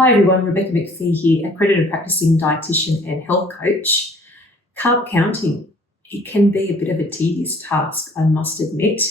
Hi everyone, Rebecca McPhee here, accredited practicing dietitian and health coach. Carb counting, it can be a bit of a tedious task, I must admit,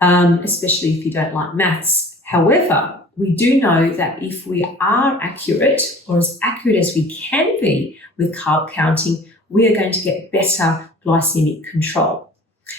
especially if you don't like maths. However, we do know that if we are accurate, or as accurate as we can be with carb counting, we are going to get better glycemic control.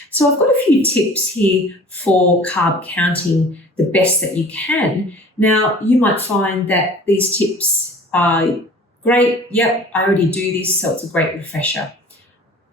So I've got a few tips here for carb counting the best that you can. Now, you might find that these tips are great. Yep, I already do this, so it's a great refresher.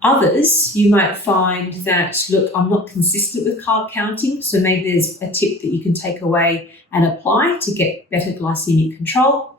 Others, you might find that, look, I'm not consistent with carb counting, so maybe there's a tip that you can take away and apply to get better glycemic control.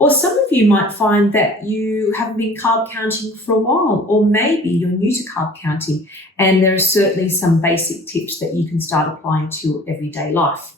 Or some of you might find that you haven't been carb counting for a while, or maybe you're new to carb counting, and there are certainly some basic tips that you can start applying to your everyday life.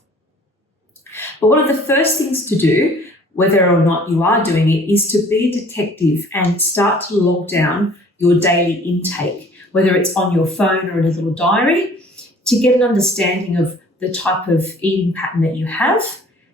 But one of the first things to do, whether or not you are doing it, is to be a detective and start to log down your daily intake, whether it's on your phone or in a little diary, to get an understanding of the type of eating pattern that you have,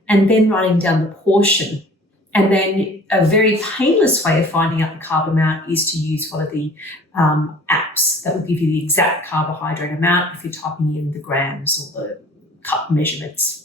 and then writing down the portion. And then a very painless way of finding out the carb amount is to use one of the apps that will give you the exact carbohydrate amount if you're typing in the grams or the cup measurements.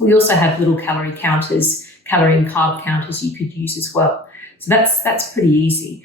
We also have little calorie counters, calorie and carb counters you could use as well. So that's pretty easy.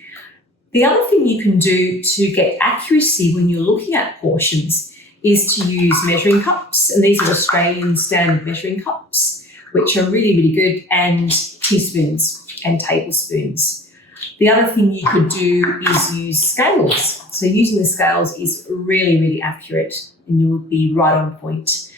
The other thing you can do to get accuracy when you're looking at portions is to use measuring cups. And these are Australian standard measuring cups, which are really, really good, and teaspoons and tablespoons. The other thing you could do is use scales. So using the scales is really, really accurate, and you will be right on point.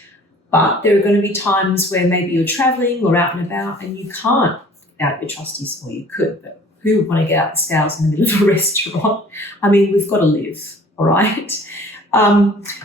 But there are going to be times where maybe you're traveling or out and about and you can't get out your trusties, or you could, but who would want to get out the scales in the middle of a restaurant? I mean, we've got to live, all right?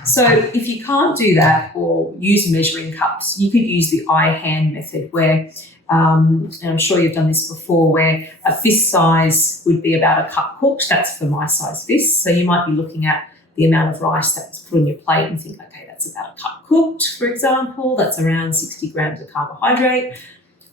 So if you can't do that or use measuring cups, you could use the eye-hand method where, and I'm sure you've done this before, where a fist size would be about a cup cooked. That's for my size fist. So you might be looking at the amount of rice that's put on your plate and think, okay, that's about a cup cooked, for example. That's around 60 grams of carbohydrate.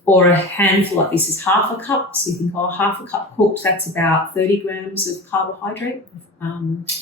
Or a handful like this is half a cup. So you think, oh, half a cup cooked, that's about 30 grams of carbohydrate,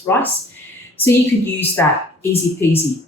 rice. So you could use that, easy peasy.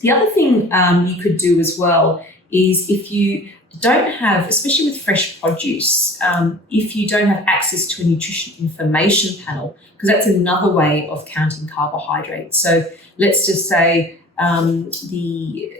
The other thing you could do as well is if you don't have, especially with fresh produce, if you don't have access to a nutrition information panel, because that's another way of counting carbohydrates. So let's just say the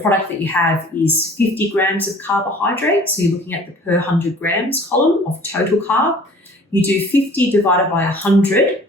product that you have is 50 grams of carbohydrate. So you're looking at the per 100 grams column of total carb. You do 50 divided by 100.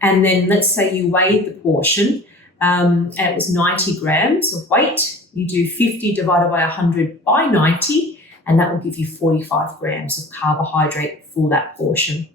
And then let's say you weighed the portion and it was 90 grams of weight. You do 50 divided by 100 by 90, and that will give you 45 grams of carbohydrate for that portion.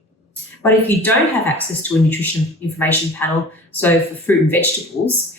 But if you don't have access to a nutrition information panel, so for fruit and vegetables,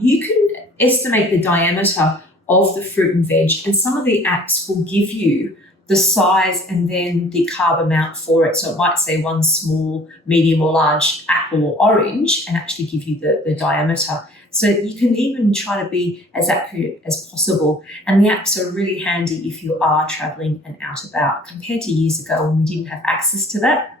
you can estimate the diameter of the fruit and veg, and some of the apps will give you the size and then the carb amount for it. So it might say one small, medium or large apple or orange and actually give you the diameter. So you can even try to be as accurate as possible. And the apps are really handy if you are traveling and out about, compared to years ago when we didn't have access to that.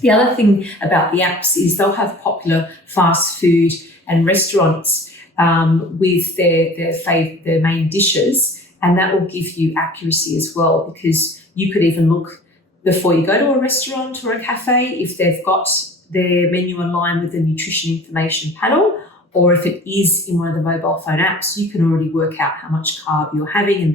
The other thing about the apps is they'll have popular fast food and restaurants with their main dishes, and that will give you accuracy as well, because you could even look before you go to a restaurant or a cafe if they've got their menu online with the nutrition information panel, or if it is in one of the mobile phone apps, you can already work out how much carb you're having and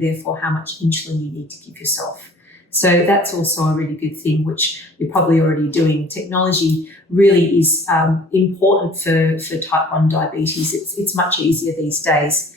therefore how much insulin you need to give yourself. So that's also a really good thing, which you're probably already doing. Technology really is important for type 1 diabetes. It's much easier these days.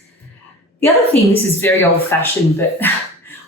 The other thing, this is very old-fashioned, but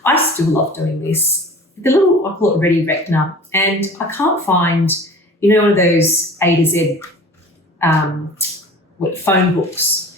I still love doing this. The little, I call it Ready Reckoner, and I can't find, one of those A to Z phone books.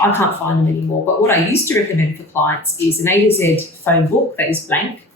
I can't find them anymore. But what I used to recommend for clients is an A to Z phone book that is blank.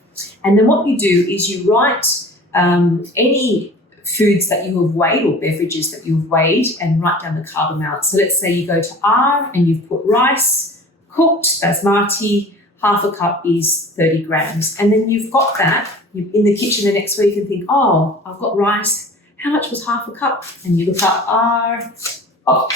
And then what you do is you write any foods that you have weighed or beverages that you've weighed and write down the carb amount. So let's say you go to R and you've put rice, cooked, basmati, half a cup is 30 grams. And then you've got that. You're in the kitchen the next week and think, oh, I've got rice. How much was half a cup? And you look up,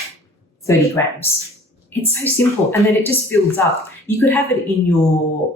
30 grams. It's so simple. And then it just builds up. You could have it in your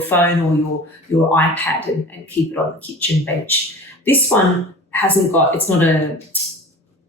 phone or your iPad and keep it on the kitchen bench. This one hasn't got, it's not a,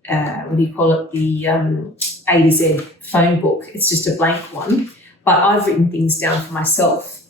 the A to Z phone book. It's just a blank one. But I've written things down for myself,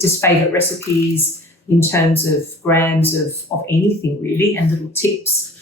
just favourite recipes in terms of grams of anything really, and little tips.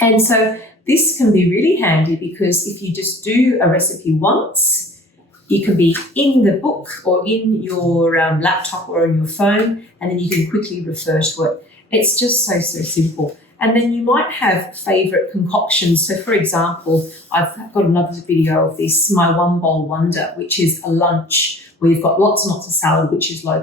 And so this can be really handy because if you just do a recipe once, you can be in the book or in your laptop or on your phone, and then you can quickly refer to it. It's just so simple. And then you might have favourite concoctions. So, for example, I've got another video of this, my one bowl wonder, which is a lunch where you've got lots and lots of salad, which is low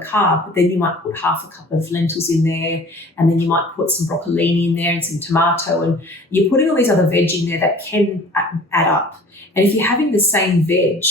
carb, but then you might put half a cup of lentils in there, and then you might put some broccolini in there and some tomato, and you're putting all these other veg in there that can add up. And if you're having the same veg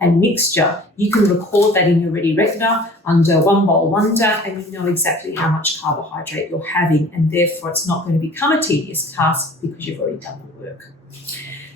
and mixture, you can record that in your Ready Reckoner under one bowl wonder, and you know exactly how much carbohydrate you're having, and therefore it's not going to become a tedious task because you've already done the work.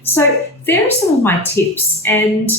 So there are some of my tips, and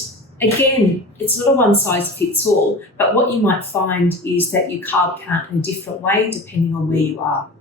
again, it's not a one size fits all, but what you might find is that you carb count in a different way depending on where you are.